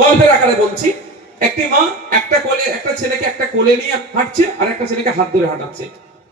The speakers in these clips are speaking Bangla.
গল্পের আকারে বলছি, একটি মা একটা ছেলেকে একটা কোলে নিয়ে হাঁটছে, আর একটা ছেলেকে হাত ধরে হাঁটাচ্ছে।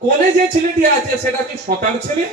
কোলে যে ছেলেটি আছে সেটা হচ্ছে সতার ছেলে,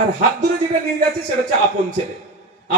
আর হাত ধরে যেটা নিয়ে যাচ্ছে সেটা হচ্ছে আপন ছেলে।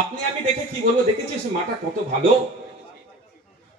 আপনি আমি দেখে কি বলবো, দেখেছিস মাটা কত ভালো,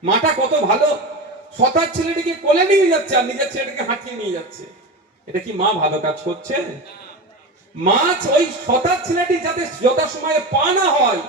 মাটা কত ভালো, সতার ছেলেটিকে কোলে নিয়ে যাচ্ছে আর নিজের ছেলেটিকে হাঁটিয়ে নিয়ে যাচ্ছে। এটা কি মা ভালো কাজ করছে? মা ওই সতার ছেলেটি যাতে যথা সময়ে পা না হয়,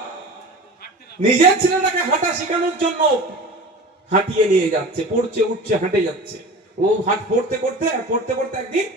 নিজের ছেলেটাকে হাঁটা শেখানোর জন্য হাঁটিয়ে নিয়ে যাচ্ছে, পড়ছে উঠছে হাঁটে যাচ্ছে। ও পড়তে করতে পড়তে পড়তে একদিন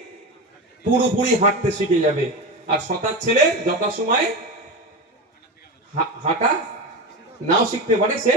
পুরোপুরি হাঁটতে শিখে যাবে। আর সতার ছেলে যথা সময়ে হাঁটা নাও শিখতে পারে, সে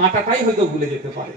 হাঁটাটাই হয়তো ভুলে যেতে পারে।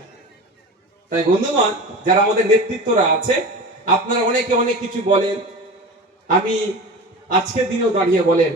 তাই বন্ধুগণ, যারা আমাদের নেতৃত্বরা আছে, আপনারা অনেকে অনেক কিছু বলেন, আমি আজকের দিনেও দাঁড়িয়ে বলেন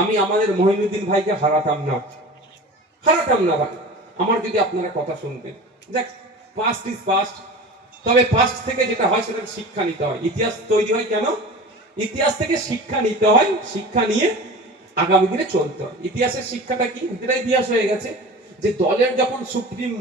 আমি আমাদের মহিনুদ্দিন ভাইকে হারাতাম না ভাই, আমার যদি আপনারা কথা শুনতেন। দেখ, পাস্ট ইজ পাস্ট, তবে পাস্ট থেকে যেটা হয় সেটা শিক্ষা নিতে হয়। ইতিহাস তৈরি হয় কেন? ইতিহাস থেকে শিক্ষা নিতে হয়, শিক্ষা নিয়ে আগামী দিনে চলতে হয়। ইতিহাসের শিক্ষাটা কি? এটা ইতিহাস হয়ে গেছে যে দলের যখন সুপ্রিম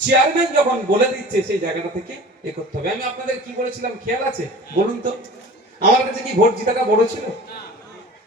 চেয়ারম্যান যখন বলে দিচ্ছে সেই জায়গাটা থেকে এ করতে হবে। আমি আপনাদের কি বলেছিলাম খেয়াল আছে? বলুন তো, আমার কাছে কি ভোট জিতাটা বড় ছিল?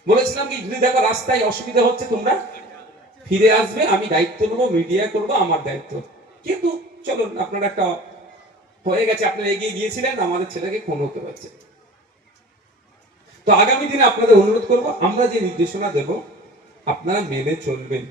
বলেছিলাম কি, যদি দেখো রাস্তায় অসুবিধা হচ্ছে তোমরা ফিরে আসবে, আমি দায়িত্ব নেবো, মিডিয়া করবো, আমার দায়িত্ব। কিন্তু চলুন, আপনারা একটা হয়ে গেছে, আপনারা এগিয়ে গিয়েছিলেন, আমাদের ছেলেকে খুন হতে হচ্ছে। তো আগামী দিনে আপনাদের অনুরোধ করব, আমরা যে নির্দেশনা দেব আপনারা মেনে চলবেন।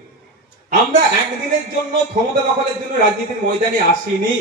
আমরা একদিনের জন্য ক্ষমতা দখলের জন্য রাজনীতির ময়দানে আসিনি,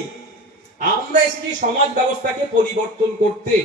আমরা এসেছি সমাজ ব্যবস্থাকে পরিবর্তন করতে।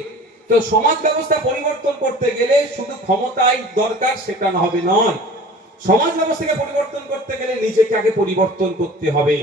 তো সমাজ ব্যবস্থা পরিবর্তন করতে গেলে শুধু ক্ষমতাই দরকার সেটা না হবে নয়, সমাজ ব্যবস্থাকে পরিবর্তন করতে গেলে নিজেকে আগে পরিবর্তন করতে হবে।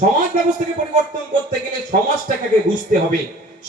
সমাজ ব্যবস্থাকে পরিবর্তন করতে গেলে সমাজটাকে আগে বুঝতে হবে।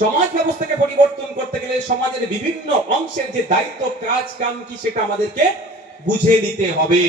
সমাজ ব্যবস্থাকে পরিবর্তন করতে গেলে সমাজের বিভিন্ন অংশের যে দায়িত্ব কাজ কাম কি সেটা আমাদেরকে বুঝে নিতে হবে।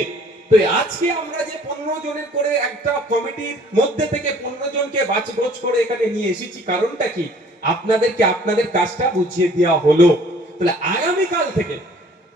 তো আজকে আমরা যে 15 জনের করে একটা কমিটির মধ্যে থেকে 15 জনকে বাছবোছ করে এখানে নিয়ে এসেছি, কারণটা কি? আপনাদেরকে আপনাদের কাজটা বুঝিয়ে দেওয়া হলো। তাহলে আগামীকাল থেকে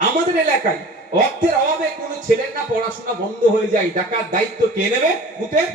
আমাদের এলাকায় অর্থের অভাবে কোনো ছেলের না পড়াশোনা বন্ধ হয়ে যায়, দেখার দায়িত্ব কে নেবে? বুথের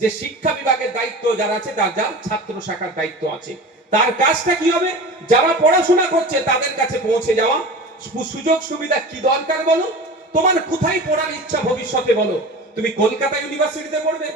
যে শিক্ষা বিভাগের দায়িত্ব যারা আছে, তার যার ছাত্র শাখার দায়িত্ব আছে, তার কাজটা কি হবে? যারা পড়াশোনা করছে তাদের কাছে পৌঁছে যাওয়া। সুযোগ সুবিধা কি দরকার বলো, তোমার কোথায় পড়ার ইচ্ছা ভবিষ্যতে বলো। তুমি কলকাতা ইউনিভার্সিটিতে পড়বে,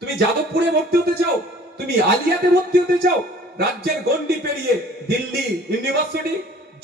তুমি যাদবপুরে ভর্তি হতে চাও, তুমি আলিয়াতে ভর্তি হতে চাও, রাজ্যের গন্ডি পেরিয়ে Delhi university,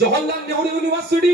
Jawaharlal Nehru university,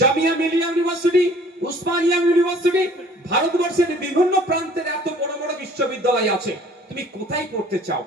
Jamia Millia university, Osmania university, ভারতবর্ষের বিভিন্ন প্রান্তের এত বড় বড় বিশ্ববিদ্যালয় আছে, তুমি কোথায় পড়তে চাও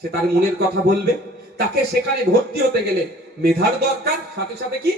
সে তার মনের কথা বলবে। তাকে সেখানে ভর্তি হতে গেলে মেধার দরকার, সাথে সাথে কি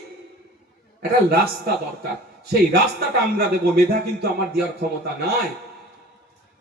একটা রাস্তা দরকার। সেই রাস্তাটা আমরা দেবো, মেধা কিন্তু আমার দেওয়ার ক্ষমতা নাই।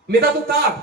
মেধা তো তার,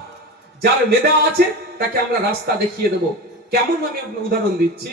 যার মেধা আছে তাকে আমরা রাস্তা দেখিয়ে দেবো। কেমন আমি আপনার উদাহরণ দিচ্ছি,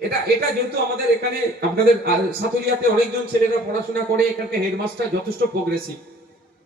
এটা এটা যেহেতু আমাদের এখানে আপনাদের সাতুলিয়াতে অনেকজন ছেলেরা পড়াশোনা করে, এখানে হেডমাস্টার যথেষ্ট প্রোগ্রেসিভ।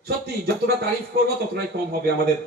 সত্যি যতটা তারিফ করবো ততটাই কম হবে আমাদের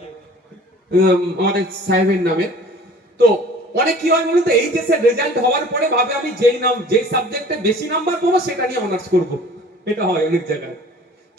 আমাদের সাহেবের নামে। তো অনেক কি হয় বলুন তো, এইচএস এর রেজাল্ট হওয়ার পরে ভাবে আমি যেই সাবজেক্টে বেশি নাম্বার পাবো সেটা নিয়ে অনার্স করব, এটা হয় অনেক জায়গায়।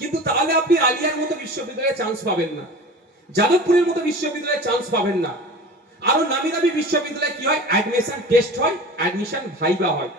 কিন্তু তাহলে আপনি আলিয়ার মতো বিশ্ববিদ্যালয়ে চান্স পাবেন না, যাদবপুরের মতো বিশ্ববিদ্যালয়ে চান্স পাবেন না। আরো নামি দামি বিশ্ববিদ্যালয়ে কি হয়, অ্যাডমিশন টেস্ট হয়, অ্যাডমিশন ভাইবা হয়,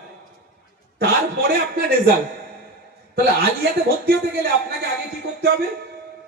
তারপরে আপনার রেজাল্ট। তাহলে আলিয়াতে ভর্তি হতে গেলে আপনাকে আগে কি করতে হবে?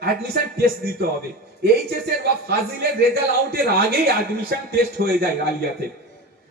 অ্যাডমিশন টেস্ট দিতে হবে। এইচএস এর বা ফাজিলের রেজাল্ট আউটের আগেই অ্যাডমিশন টেস্ট হয়ে যায় আলিয়াতে।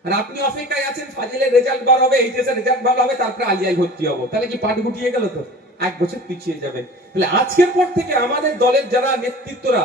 আর আপনি অপেক্ষায় আছেন ফাজিলের রেজাল্ট বার হবে, এইচএস এর রেজাল্ট ভালো হবে, তারপরে আলিয়ায় ভর্তি হবো। তাহলে কি পাট গুটিয়ে গেল? তো 1 বছর পিছিয়ে যাবেন। তাহলে আজকের পর থেকে আমাদের দলের যারা নেতৃত্বরা,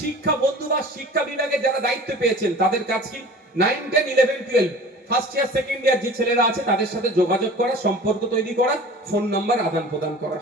শিক্ষা বন্ধু বা শিক্ষা বিভাগের যারা দায়িত্ব পেয়েছেন, তাদের কাজ কি? 9, 10, 11, 12 ফার্স্ট ইয়ার সেকেন্ড ইয়ার যে ছেলেরা আছে তাদের সাথে যোগাযোগ করা, সম্পর্ক তৈরি করা, ফোন নাম্বার আদান প্রদান করা।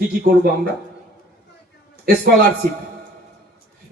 কি কি করব আমরা?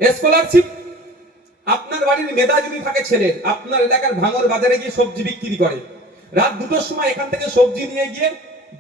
স্কলারশিপ আপনার বাড়ির মেধা যদি থাকে ছেলের, আপনার এলাকার ভাঙর বাজারে গিয়ে সবজি বিক্রি করে, রাত 2টোর সময় এখান থেকে সবজি নিয়ে গিয়ে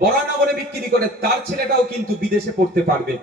বরানগরে বিক্রি করে, তার ছেলেটাও কিন্তু বিদেশে পড়তে পারবে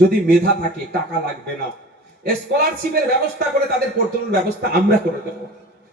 যদি মেধা থাকে, টাকা লাগবে না। স্কলারশিপের ব্যবস্থা করে তাদের পড়ানোর ব্যবস্থা আমরা করে দেব।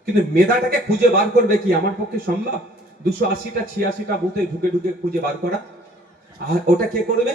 কিন্তু মেধাটাকে খুঁজে বার করবে কি আমার পক্ষে সম্ভব? 280টা 86টা বুথে ঢুকে ঢুকে খুঁজে বার করা, আর ওটা কে করবে?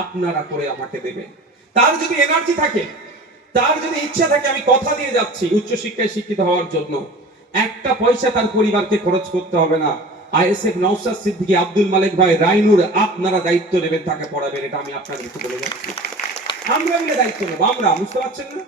আপনারা করে আমাকে দেবেন। তার যদি এনার্জি থাকে, তার যদি ইচ্ছা থাকে, আমি কথা দিয়ে যাচ্ছি উচ্চশিক্ষায় শিক্ষিত হওয়ার জন্য, একটা পয়সা তার পরিবারকে খরচ করতে হবে না। আইএসএফ নওশাদ সিদ্দিকী, আব্দুল মালিক ভাই, রাইনুর, আপনারা দায়িত্ব নেবেন, তাকে পড়াবেন। এটা আমি আপনাদেরকে বলে যাচ্ছি। আমরা মিলে দায়িত্ব নেবো। আমরা, বুঝতে পারছেন না,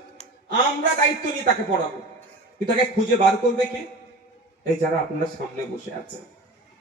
আমরা দায়িত্ব নিয়ে তাকে পড়াবো। কিন্তু তাকে খুঁজে বার করবে কে? এই যারা আপনারা সামনে বসে আছেন।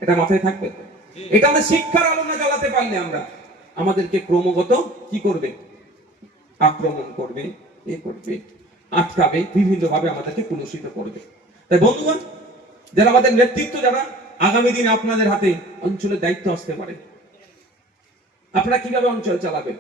এটা মাথায় থাকবে তো। এটা আমরা শিক্ষার আলো না জ্বালাতে পারলে আমরা, আমাদেরকে ক্রমাগত কি করবে? আক্রমণ করবে, এ করবে, আটকাবে, বিভিন্ন ভাবে আমাদেরকে কুলুষিত করবে। তাই বন্ধুগণ, যারা আমাদের নেতৃত্ব, যারা আগামী দিনে আপনাদের হাতে অঞ্চলের দায়িত্ব আসতে পারে, আপনারা কিভাবে অঞ্চল চালাবেন?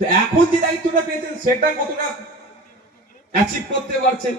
তো এখন যে দায়িত্বটা পেয়েছেন সেটা কতটা অ্যাচিভ করতে পারছেন?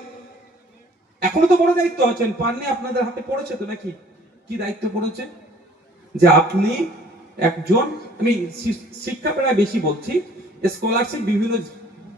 এখনো তো বড় দায়িত্ব আছেন, পাননি, আপনাদের হাতে পড়েছে তো নাকি? কি দায়িত্ব পড়েছে? যে আপনি একজন, আমি শিক্ষা প্রায় বেশি বলছি, স্কলারশিপ বিভিন্ন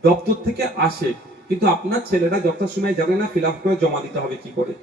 দপ্তর থেকে আসে, কিন্তু আপনার ছেলেরা যথাসময়ে জানে না ফিল আপ করে জমা দিতে হবে কি করে।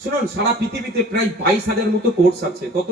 শুনুন, সারা পৃথিবীতে প্রায় 22,000 মতো কোর্স আছে। কত?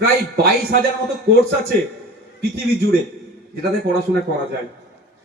প্রায় 22,000 মতো কোর্স আছে পৃথিবী জুড়ে, যেটাতে পড়াশোনা করা যায়।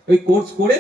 ওই কোর্স করে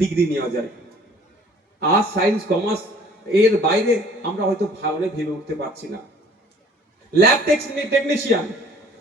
ডিগ্রি নেওয়া যায়। আর্টস, সায়েন্স, কমার্স, এর বাইরে আমরা হয়তো ভালো ভেবে উঠতে পারছি না। ল্যাব টেকনিশিয়ান,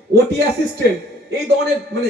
ওটি অ্যাসিস্ট্যান্ট, এই ধরনের মানে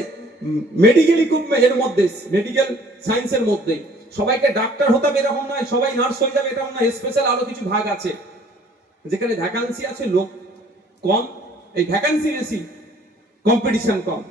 মেডিকেল ইকুইপমেন্ট, এর মধ্যে মেডিকেল সায়েন্সের মধ্যে সবাইকে ডাক্তার হতে হবে এরকম নয়, সবাই নার্স হয়ে যাবে এরকম নয়। স্পেশাল আরো কিছু ভাগ আছে, যেখানে ভ্যাকান্সি আছে, লোক কম, এই ভ্যাকান্সি বেশি, কম্পিটিশন কম।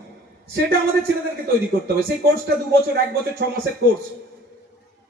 সেটা আমাদের ছেলেদেরকে তৈরি করতে হবে। সেই কোর্সটা 2 বছর, 1 বছর, 6 মাসের কোর্স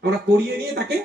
আমরা করিয়ে নিয়ে তাকে,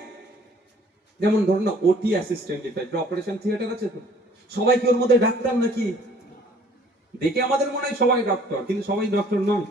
যেমন ধরুন না ওটি অ্যাসিস্ট্যান্ট, এটা অপারেশন থিয়েটার আছে তো, সবাই কি ওর মধ্যে ডাক্তার নাকি? দেখে আমাদের মনে হয় সবাই ডক্টর, কিন্তু সবাই ডক্টর নয়।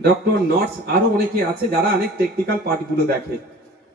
ডক্টর, নার্স, আরো অনেকে আছে যারা অনেক টেকনিক্যাল পার্টগুলো দেখে।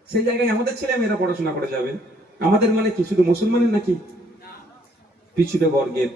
সেই জায়গায় আমাদের ছেলে মেয়েরা পড়াশোনা করে যাবে। আমাদের মানে কি শুধু মুসলমানের নাকি? পিছিয়ে বর্গের,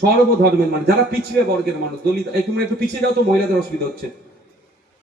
সর্বধর্মের মানুষ, যারা পিছিয়ে বর্গের মানুষ, দলিত, তোমরা একটু পিছিয়ে যাও তো, মহিলাদের অসুবিধা হচ্ছে।